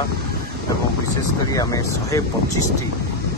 द्वारा एवं विशेषकर आम 125टी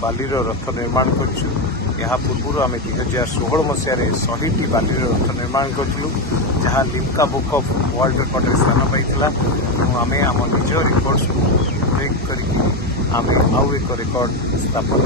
बालीर रथ निर्माण करा पूर्व आम 2016 मसीह 100टी बालीर रथ निर्माण करूँ जहाँ Limca book of world record में स्थान पाई आम आम निज रिकॉर्ड ब्रेक कर आम आउ एक रिकॉर्ड स्थापन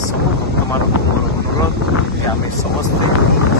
सब भक्त मान अनुरोध कि आम समस्ते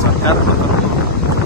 सरकार तरफ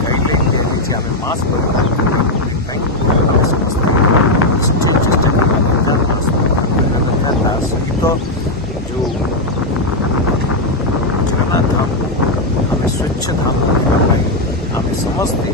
गाइडलाइन दिखाई आम मास्क समस्त निश्चय चेष्टा करना सहित जो जगन्नाथ धाम आम स्वच्छ धाम करने आम समस्ते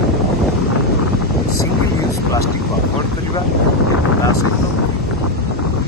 सिंगल यूज प्लास्टिक को अवॉइड करवा सहित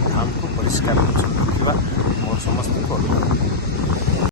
धाम को परिष्कार रखा मोर समस्त